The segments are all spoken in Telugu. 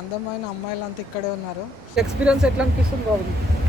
అందమైన అమ్మాయిలు అంతా ఇక్కడే ఉన్నారు. ఎక్స్పీరియన్స్ ఎట్లా అనిపిస్తుంది బాబు?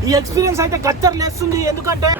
ఈ ఎక్స్పీరియన్స్ అయితే గచ్చర్లేస్తుంది. ఎందుకంటే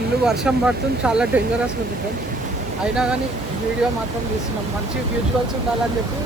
ఇల్లు వర్షం పడుతుంది, చాలా డేంజరస్ ఉంది ఫ్రెండ్స్. అయినా కానీ వీడియో మాత్రం తీస్తున్నాం, మంచి విజువల్స్ ఉండాలని చెప్పి.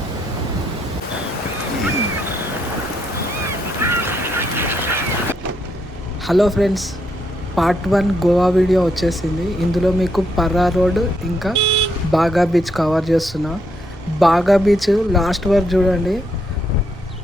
Hello friends, part 1 Goa video వచ్చేసింది. ఇందులో మీకు పర్రా రోడ్ ఇంకా బాగా బీచ్ కవర్ చేస్తున్నా. బాగా బీచ్ లాస్ట్ వరకు చూడండి,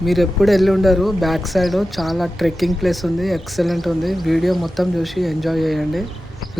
మీరు ఎప్పుడు వెళ్ళి ఉండరు. బ్యాక్ సైడ్ చాలా ట్రెక్కింగ్ ప్లేస్ ఉంది, ఎక్సలెంట్ ఉంది. వీడియో మొత్తం చూసి ఎంజాయ్ చేయండి.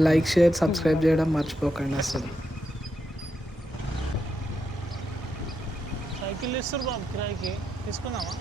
లైక్, షేర్, సబ్స్క్రైబ్ చేయడం మర్చిపోకండి. అసలు సైకిల్ ఇస్తారు బాబు, కిరాయికి తీసుకుందామా?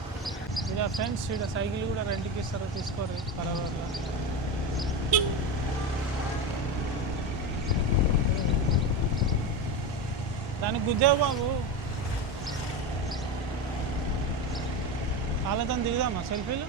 ఇలా ఫ్రెండ్స్ ఇక్కడ సైకిల్ కూడా రెంట్కి ఇస్తారు, తీసుకోరు పర్వాలేదు. దానికి గుద్దేవు బాబు. వాళ్ళతో దిగుదామా సెల్ఫీలు?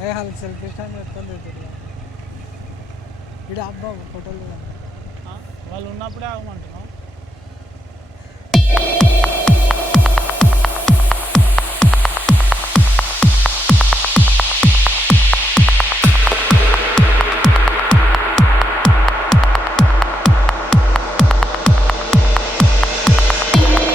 వాళ్ళకి సెల్ఫీ స్టాండ్ పెట్టుకొని ఇక్కడ బాబు ఫోటోలు వాళ్ళు ఉన్నప్పుడే ఆగమంటున్నాం.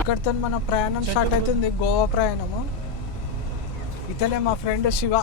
ఇక్కడితో మన ప్రయాణం స్టార్ట్ అవుతుంది, గోవా ప్రయాణము. ఇతనే మా ఫ్రెండ్ శివ.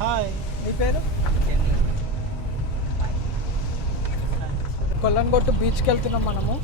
హాయ్, నీ పేరు? కొల్లంగొట్టు బీచ్కి వెళ్తున్నాం మనము.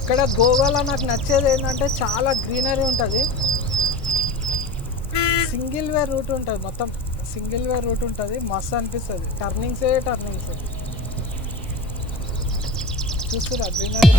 ఇక్కడ గోవాలో నాకు నచ్చేది ఏంటంటే చాలా గ్రీనరీ ఉంటుంది. సింగిల్ వే రూట్ ఉంటుంది, మొత్తం సింగిల్ వే రూట్ ఉంటుంది. మస్తు అనిపిస్తుంది. టర్నింగ్సే చూస్తురా గ్రీనరీ.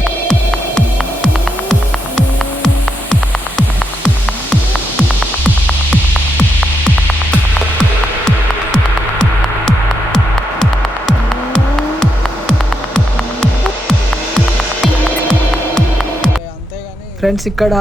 ఫ్రెండ్స్, ఇక్కడ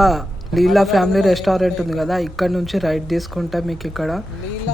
లీలా ఫ్యామిలీ రెస్టారెంట్ ఉంది కదా, ఇక్కడ నుంచి రైట్ తీసుకుంటే మీకు ఇక్కడ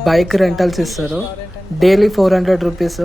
బైక్ రెంటల్స్ ఇస్తారు. Daily 400 rupees.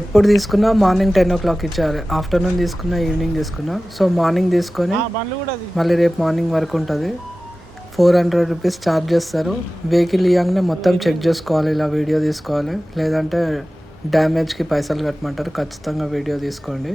ఎప్పుడు తీసుకున్నా మార్నింగ్ 10 o'clock ఇచ్చారు, ఆఫ్టర్నూన్ తీసుకున్నా, ఈవినింగ్ తీసుకున్నా. సో మార్నింగ్ తీసుకొని మళ్ళీ రేపు మార్నింగ్ వరకు ఉంటుంది. 400 రూపీస్ ఛార్జ్ చేస్తారు. వెహికల్ ఇవ్వగానే మొత్తం చెక్ చేసుకోవాలి, ఇలా వీడియో తీసుకోవాలి, లేదంటే డ్యామేజ్కి పైసలు కట్టమంటారు. ఖచ్చితంగా వీడియో తీసుకోండి.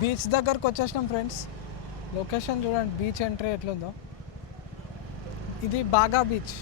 బీచ్ దగ్గరకు వచ్చేసినాం ఫ్రెండ్స్. లొకేషన్ చూడండి, బీచ్ ఎంట్రీ ఎట్లుందో. ఇది బాగా బీచ్.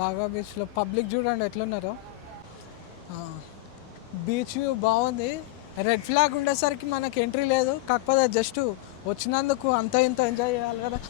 బాగా బీచ్లో పబ్లిక్ చూడండి ఎట్లున్నారో. బీచ్ వ్యూ బాగుంది. రెడ్ ఫ్లాగ్ ఉండేసరికి మనకి ఎంట్రీ లేదు, కాకపోతే జస్ట్ వచ్చినందుకు అంత ఇంత ఎంజాయ్ చేయాలి కదా.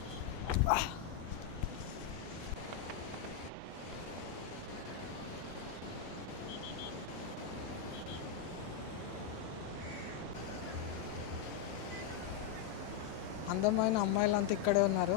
అందమైన అమ్మాయిలు అంతా ఇక్కడే ఉన్నారు.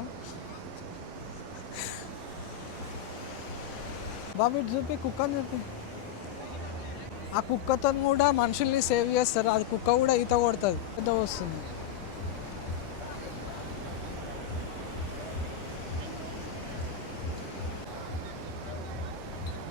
బాబు ఇటు చూపి, కుక్కని చూపి. ఆ కుక్కతో కూడా మనుషుల్ని సేవ్ చేస్తారు. అది కుక్క కూడా ఈత కొడుతుంది, పెద్ద వస్తుంది.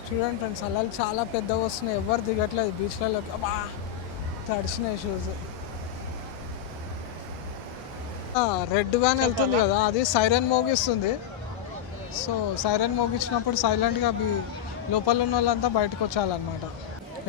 చూడండి ఫ్రెండ్స్, అలలు చాలా పెద్దగా వస్తున్నాయి. ఎవరు దిగట్లేదు బీచ్లలోకి. అబ్బా, తడిచినాయి షూస్. రెడ్ వ్యాన్ వెళ్తుంది కదా, అది సైరన్ మోగిస్తుంది. సో సైరన్ మోగించినప్పుడు సైలెంట్గా లోపల ఉన్న వాళ్ళంతా బయటకు వచ్చేయాలన్నమాట.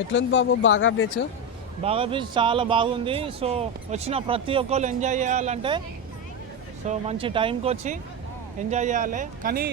ఎట్లుంది బాబు బాగా బీచ్? బాగా బీచ్ చాలా బాగుంది. సో వచ్చిన ప్రతి ఒక్కరు ఎంజాయ్ చేయాలంటే సో మంచి టైంకి వచ్చి ఎంజాయ్ చేయాలి. కానీ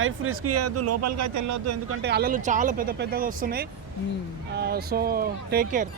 లైఫ్ రిస్క్ చేయొద్దు, లోపలికి అయితే వెళ్ళొద్దు, ఎందుకంటే అలలు చాలా పెద్దగా వస్తున్నాయి. So take care.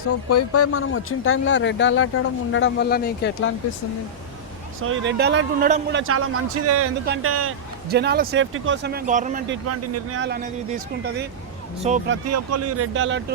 సో పోయి మనం వచ్చిన టైంలో రెడ్ అలర్ట్ ఉండడం వల్ల నీకు ఎట్లా అనిపిస్తుంది? సో ఈ రెడ్ అలర్ట్ ఉండడం కూడా చాలా మంచిదే, ఎందుకంటే జనాల సేఫ్టీ కోసమే గవర్నమెంట్ ఇటువంటి నిర్ణయాలు అనేది తీసుకుంటుంది. సో ప్రతి ఒక్కరు ఈ రెడ్ అలర్ట్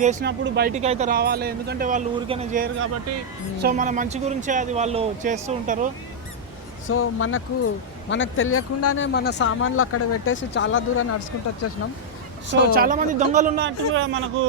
చేసినప్పుడు బయటికి అయితే రావాలి, ఎందుకంటే వాళ్ళు ఊరికనే చేయరు కాబట్టి. సో మన మంచి గురించే అది వాళ్ళు చేస్తూ ఉంటారు. సో మనకు తెలియకుండానే మన సామాన్లు అక్కడ పెట్టేసి చాలా దూరం నడుచుకుంటూ వచ్చేసినాం. సో చాలామంది దొంగలు ఉన్నట్టు మనకు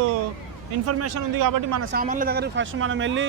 ఇన్ఫర్మేషన్ ఉంది కాబట్టి మన సామాన్ల దగ్గరికి ఫస్ట్ మనం వెళ్ళి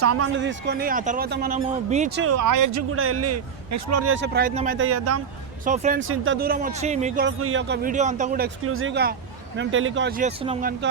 సామాన్లు తీసుకొని ఆ తర్వాత మనము బీచ్ ఆ ఎడ్జ్ కూడా వెళ్ళి ఎక్స్ప్లోర్ చేసే ప్రయత్నం అయితే చేద్దాం. సో ఫ్రెండ్స్, ఇంత దూరం వచ్చి మీ కొరకు ఈ యొక్క వీడియో అంతా కూడా ఎక్స్క్లూజివ్గా మేము టెలికాస్ట్ చేస్తున్నాం కనుక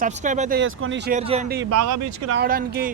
సబ్స్క్రైబ్ అయితే చేసుకొని షేర్ చేయండి. బాగా బీచ్కి రావడానికి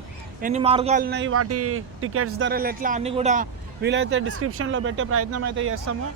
ఎన్ని మార్గాలు ఉన్నాయి, వాటి టికెట్స్ ధరలు ఎట్లా అన్నీ కూడా వీలైతే డిస్క్రిప్షన్లో పెట్టే ప్రయత్నం అయితే చేస్తాము.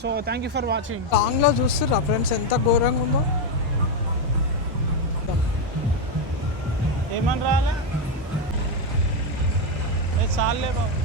So thank you for watching. లాంగ్లో చూస్తుర్రా ఫ్రెండ్స్ ఎంత ఘోరంగా ఉందో. ఏమని రాలే చాలే బాబు.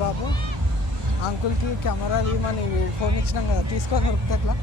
బాబు అంకుల్కి కెమెరా ఇవ్వమని ఫోన్ ఇచ్చినాం కదా, తీసుకొని దొరుకుతా అట్లా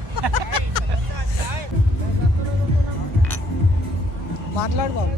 మాట్లాడు బాబు.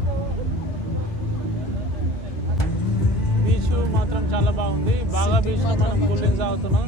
బీచ్ మాత్రం చాలా బాగుంది. బాగా బీచ్ మనం కూల్ డ్రింక్స్ తాగుతున్నాం,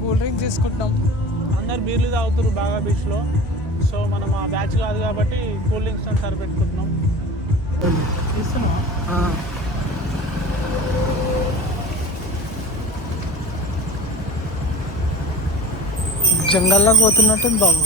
కూల్ డ్రింక్స్ తీసుకుంటున్నాం. అందరు బీర్లు తాగుతారు బాగా బీచ్లో. సో మనం ఆ బ్యాచ్ కాదు కాబట్టి కూల్ డ్రింక్స్ అని సరిపెట్టుకుంటున్నాం. జంగల్లోకి పోతున్నట్టుంది బాబు.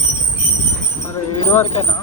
మరి ఏడు వరకేనా?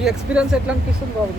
ఈ ఎక్స్పీరియన్స్ ఎట్లా అనిపిస్తుంది బాబు?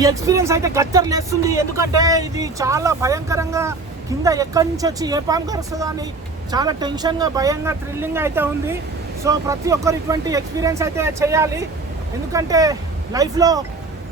ఈ ఎక్స్పీరియన్స్ అయితే గత్తర్ లేస్తుంది. ఎందుకంటే ఇది చాలా భయంకరంగా కింద ఎక్కడి నుంచి వచ్చి ఏ పాము కరుస్తుందో అని చాలా టెన్షన్గా, భయంగా, థ్రిల్లింగ్ అయితే ఉంది. సో ప్రతి ఒక్కరు ఇటువంటి ఎక్స్పీరియన్స్ అయితే చేయాలి. ఎందుకంటే లైఫ్లో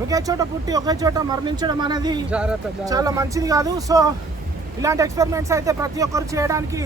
ఒకే చోట పుట్టి ఒకే చోట మరణించడం అనేది చాలా మంచిది కాదు. సో ఇలాంటి ఎక్స్పెరిమెంట్స్ అయితే ప్రతి ఒక్కరు చేయడానికి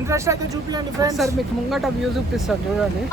ఇంట్రెస్ట్ అయితే చూపించండి ఫ్రెండ్స్. సార్ మీకు ముంగట వ్యూ చూపిస్తాను చూడండి.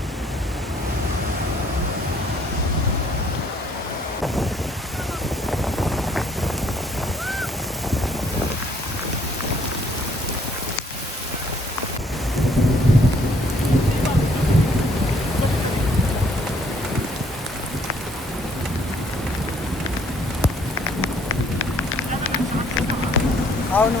అవును,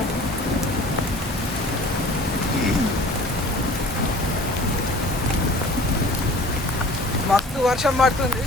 మస్తు వర్షం పడుతుంది.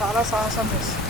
చాలా సాహసం చేస్తుంది.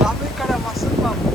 బాబు ఇక్కడ మస్తు బాబు,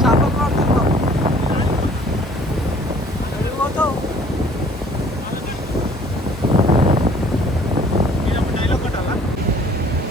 చేపలు పడుతుంది బాబు. వెళ్ళిపోతావు.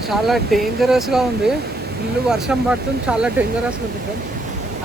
చాలా డేంజరస్గా ఉంది. ఫుల్ వర్షం పడుతుంది, చాలా డేంజరస్గా ఉంది ఫ్రెండ్స్.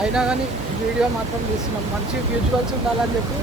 అయినా కానీ వీడియో మాత్రం తీస్తున్నాం, మంచి విజువల్స్ ఉండాలని చెప్పి.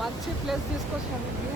మంచి ప్లేస్ తీసుకొచ్చినాం. వ్యూ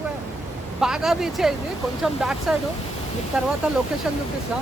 బాగా బీచ్ ఇది, కొంచెం బ్యాక్ సైడ్. మీకు తర్వాత లొకేషన్ చూపిస్తా.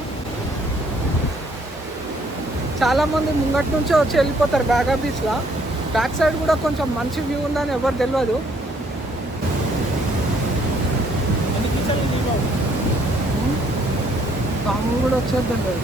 చాలామంది ముంగటి నుంచే వచ్చి వెళ్ళిపోతారు బాగా బీచ్లో. బ్యాక్ సైడ్ కూడా కొంచెం మంచి వ్యూ ఉందని ఎవరు తెలియదు. పాము కూడా వచ్చేద్దండి.